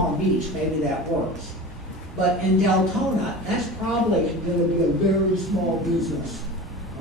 Palm Beach, maybe that works. But in Deltona, that's probably going to be a very small business,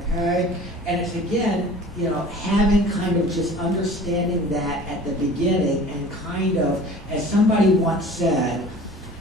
okay? And it's, again, you know, having kind of just understanding that at the beginning and kind of, as somebody once said,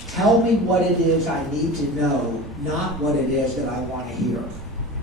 tell me what it is I need to know, not what it is that I want to hear.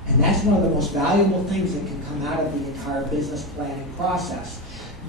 And that's one of the most valuable things that can come out of the entire business planning process.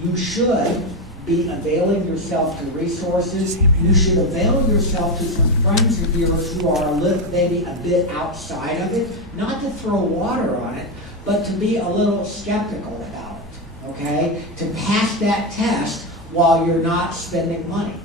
You should be availing yourself to resources. You should avail yourself to some friends of yours who are maybe a bit outside of it, not to throw water on it, but to be a little skeptical about it, okay? To pass that test while you're not spending money,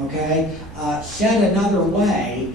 okay? Said another way,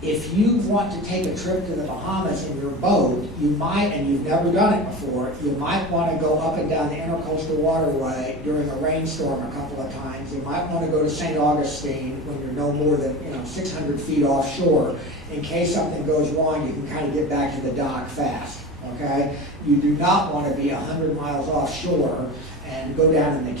if you want to take a trip to the Bahamas in your boat, you might, and you've never done it before, you might want to go up and down the Intercoastal Waterway during a rainstorm a couple of times. You might want to go to St. Augustine when you're no more than 600 feet offshore. In case something goes wrong, you can kind of get back to the dock fast, okay? You do not want to be 100 miles offshore and go down in the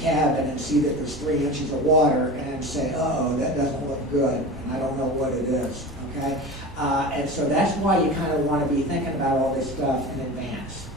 cabin and see that there's 3 inches of water and then say, uh-oh, that doesn't look good, and I don't know what it is. Okay, and so that's why you kind of want to be thinking about all this stuff in advance.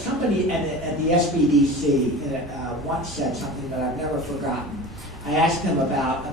Somebody at the SBDC once said something that I've never forgotten. I asked them about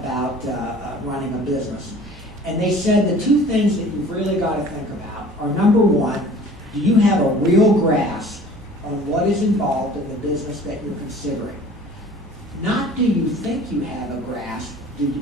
running a business, and they said the 2 things that you've really got to think about are, number 1, do you have a real grasp on what is involved in the business that you're considering? Not do you think you have a grasp,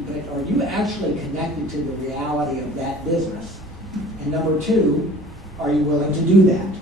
but are you actually connected to the reality of that business? And number 2, are you willing to do that?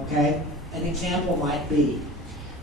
Okay? An example might be,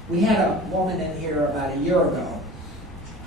we had a woman in here about a year ago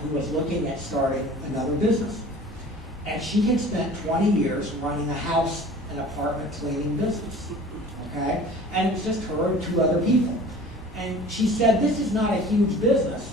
who was looking at starting another business. And she had spent 20 years running a house and apartment cleaning business. Okay? And it was just her and 2 other people. And she said, this is not a huge business,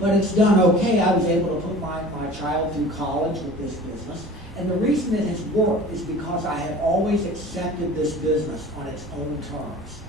but it's done okay. I was able to put my child through college with this business. And the reason it has worked is because I have always accepted this business on its own terms.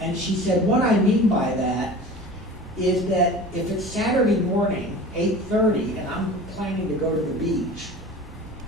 And she said, what I mean by that is that if it's Saturday morning, 8:30, and I'm planning to go to the beach,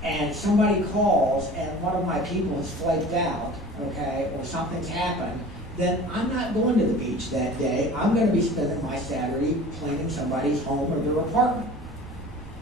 and somebody calls and one of my people has flaked out, okay, or something's happened, then I'm not going to the beach that day. I'm going to be spending my Saturday cleaning somebody's home or their apartment.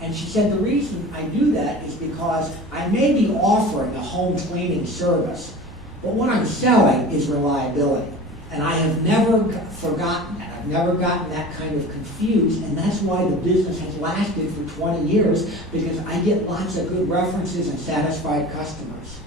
And she said the reason I do that is because I may be offering a home cleaning service, but what I'm selling is reliability. And I have never forgotten that. I've never gotten that kind of confused, and that's why the business has lasted for 20 years, because I get lots of good references and satisfied customers,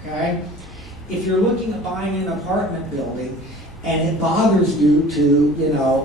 okay? If you're looking at buying an apartment building and it bothers you to,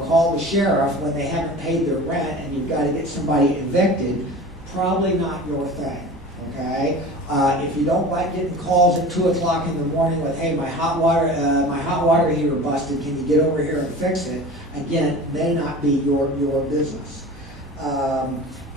call the sheriff when they haven't paid their rent and you've got to get somebody evicted, probably not your thing, okay? If you don't like getting calls at 2 o'clock in the morning with, hey, my hot water heater busted, can you get over here and fix it? Again, may not be your business.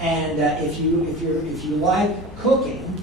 If you like cooking,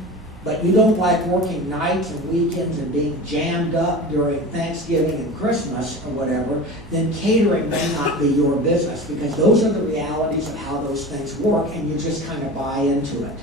but you don't like working nights and weekends and being jammed up during Thanksgiving and Christmas or whatever, then catering may not be your business, because those are the realities of how those things work, and you just kind of buy into it.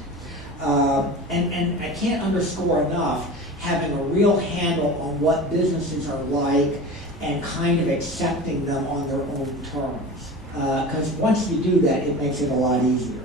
And I can't underscore enough having a real handle on what businesses are like and kind of accepting them on their own terms. Because once you do that, it makes it a lot easier.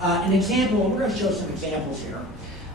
An example, we're going to show some examples here.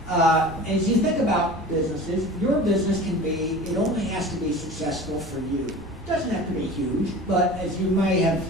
As you think about businesses, your business it only has to be successful for you. It doesn't have to be huge, but as you may have,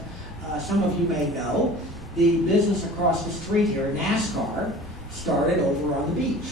some of you may know, the business across the street here, NASCAR, started over on the beach.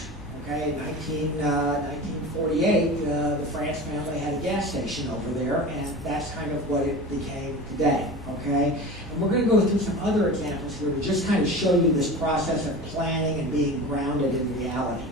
Okay, in 1948, the France family had a gas station over there, and that's kind of what it became today. Okay, and we're going to go through some other examples here to just kind of show you this process of planning and being grounded in reality.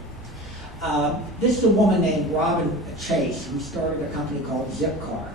This is a woman named Robin Chase who started a company called Zipcar,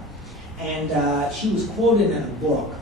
and she was quoted in a book.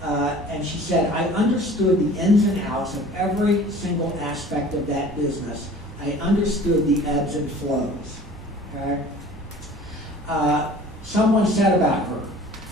And she said, I understood the ins and outs of every single aspect of that business. I understood the ebbs and flows. Okay? Someone said about her,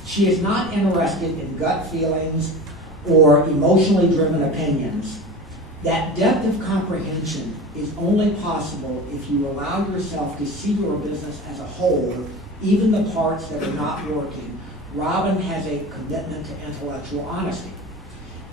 she is not interested in gut feelings or emotionally driven opinions. That depth of comprehension is only possible if you allow yourself to see your business as a whole, even the parts that are not working. Robin has a commitment to intellectual honesty.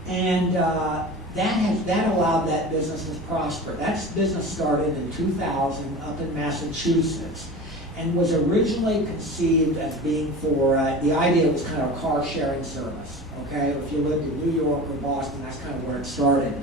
And that allowed that business to prosper. That business started in 2000 up in Massachusetts and was originally conceived as being for, the idea was kind of a car sharing service, okay? If you lived in New York or Boston, that's kind of where it started.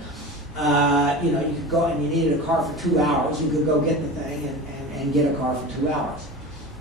You know, you could go and you needed a car for 2 hours, you could go get the thing and get a car for 2 hours,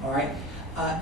all right?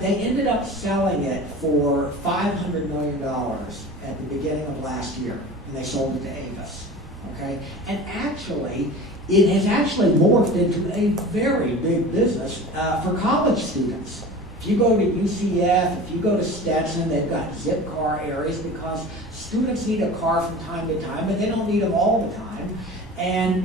They ended up selling it for $500 million at the beginning of last year, and they sold it to Avis, okay? And actually, it has actually morphed into a very big business for college students. If you go to UCF, if you go to Stetson, they've got zip car areas because students need a car from time to time, but they don't need them all the time. And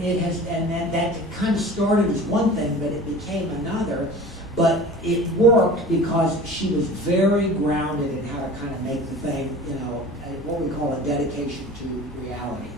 that kind of started as one thing, but it became another. But it worked because she was very grounded in how to kind of make the thing, you know, what we call a dedication to reality.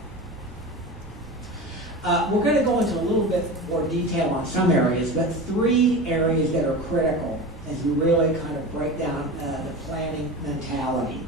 We're going to go into a little bit more detail on some areas, but 3 areas that are critical as we really kind of break down the planning mentality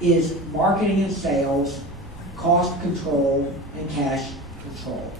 is marketing and sales, cost control, and cash control.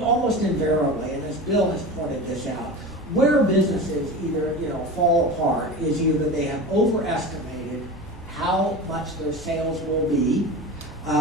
Almost invariably, and as Bill has pointed this out, where businesses either fall apart is either they have overestimated how much their sales will be,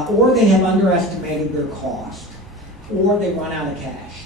or they have underestimated their cost, or they run out of cash.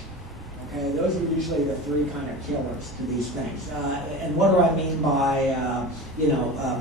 Okay, those are usually the 3 kind of killers to these things. And what do I mean by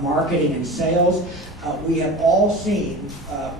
marketing and sales? We have all seen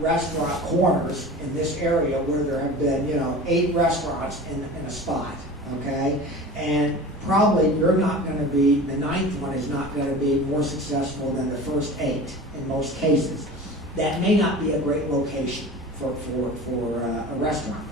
restaurant corners in this area where there have been 8 restaurants in a spot. Okay, and probably you're not going to be, the 9th one is not going to be more successful than the first 8 in most cases. That may not be a great location for a restaurant.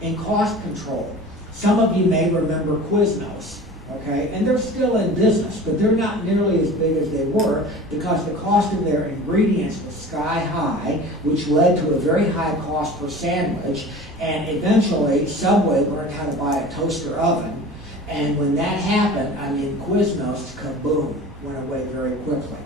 In cost control, some of you may remember Quiznos, okay? And they're still in business, but they're not nearly as big as they were because the cost of their ingredients was sky high, which led to a very high cost per sandwich. And eventually, Subway learned how to buy a toaster oven. And when that happened, I mean, Quiznos, kaboom, went away very quickly.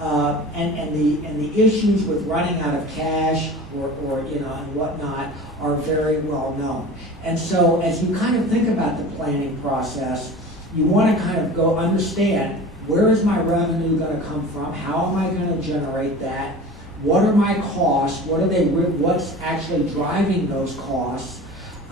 And the issues with running out of cash or and whatnot are very well known. And so as you kind of think about the planning process, you want to kind of go understand, where is my revenue going to come from? How am I going to generate that? What are my costs? What's actually driving those costs?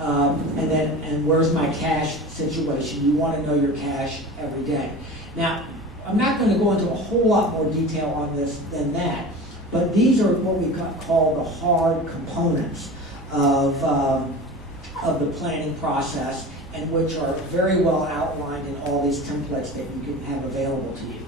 And where's my cash situation? You want to know your cash every day. Now, I'm not going to go into a whole lot more detail on this than that, but these are what we call the hard components of the planning process, and which are very well outlined in all these templates that you can have available to you.